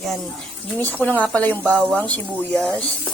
Yan. Ginis ko na nga pala yung bawang, sibuyas.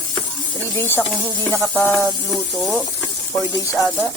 3 days akong hindi nakapagluto. 4 days ata.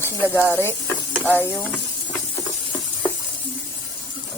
Kasi lagari tayo.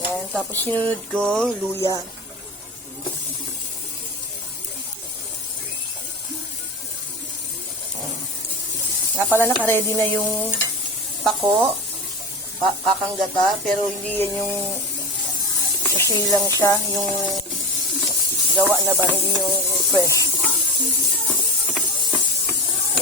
Yan. Tapos sinunod ko, luya. Nga pala naka-ready na yung pako, kakanggata, pero hindi yan yung kasi lang siya, yung gawa na ba, hindi yung fresh.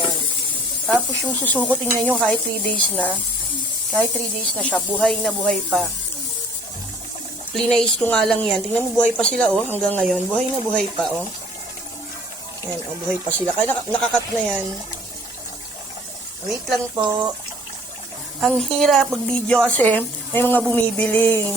Yan. Tapos yung susuko, tingnan nyo, kahit 3 days na siya, buhay na buhay pa. Linais ko nga lang yan. Tingnan mo, buhay pa sila, oh, hanggang ngayon. Buhay na buhay pa, oh. Yan, oh, buhay pa sila. Kaya nakakat na yan. Wait lang po. Ang hirap mag-video kasi may mga bumibili.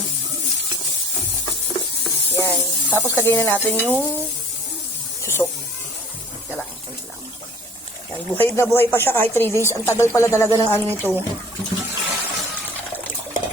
Yan. Tapos lagay na natin yung susok. Wait lang. Yan. Buhay na buhay pa siya kahit 3 days. Ang tagal pala talaga ng ano nito.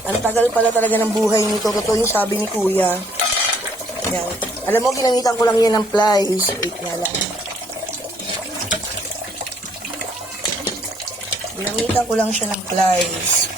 Ang tagal pala talaga ng buhay nito. Totoo yung sabi ni Kuya. Yan. Alam mo, ginamitan ko lang yan ng plies. Wait nga lang. Ginamitan ko lang siya ng plies.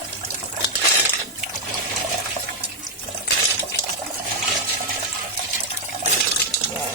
Yan.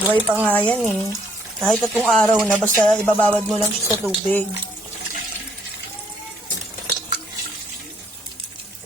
Buhay pa nga yan eh. Kahit 3 araw na, basta ibababad mo lang siya sa tubig.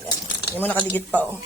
Yan. Yan mo nakadigit pa oh.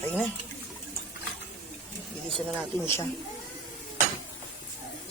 Ayun na. Bigisa na natin siya.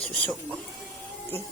Susok. Okay.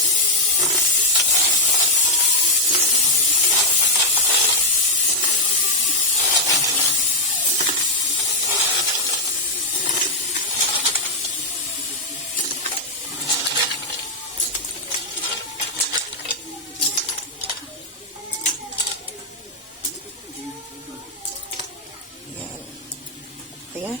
Okay na.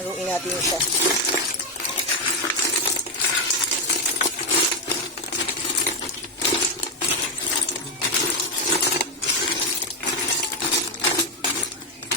Haluin natin siya.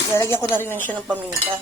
Lalagyan ko na rin siya ng paminta.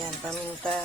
Yan, paminta.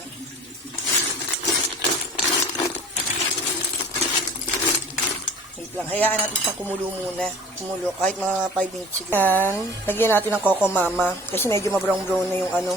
Wait lang, hayaan natin siyang kumulo muna. Kumulo, kahit mga 5 minutes siguro. Yan, lagyan natin ng Coco Mama. Kasi medyo ma-brown-brown na yung ano.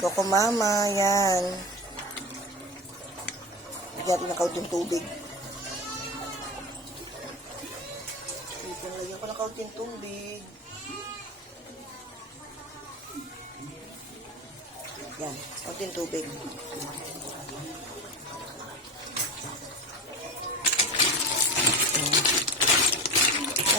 Coco Mama, yan. Lagyan natin ng kaunting tubig. Wait lang, lagyan ko ng kaunting tubig. Yan, kaunting tubig.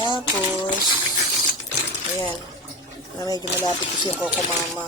Tapos, ayan, na medyo malapit kasi yung Coco Mama.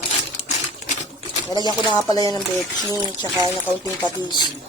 Nalagyan ko na nga pala yan ng betching, tsaka ng kaunting patis.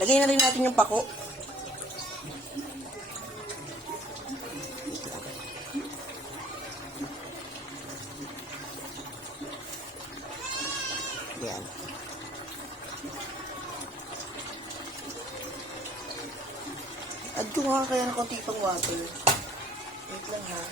Lagay na rin natin yung pako. Ayan. Add ko nga kaya ng konti pang water. Wait lang ha.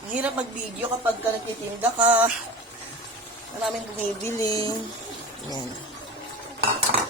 Ang hirap mag-video kapag ka nagtitinda ka. Maraming bumibili. Ayan.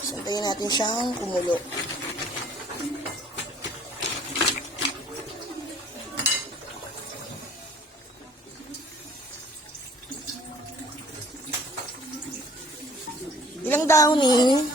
Santayin natin siyang kumulo. Ilang dahon eh?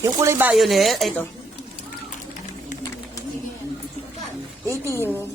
Yung kulay violet, ay ito. 18.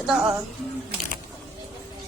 Ito ah.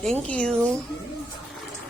Thank you.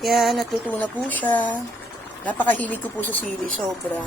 Yan, natuto na po siya. Napakahilig ko po sa sili, sobra.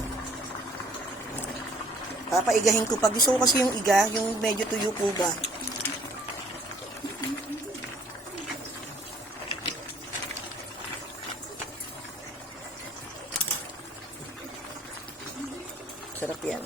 Papaigahin ko pa. Gusto ko kasi yung iga, yung medyo tuyo po ba. Sarap yan.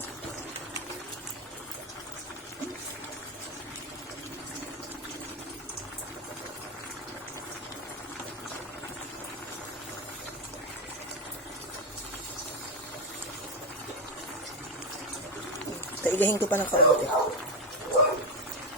Paigahin ko pa ng kaunti.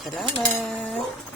Salamat.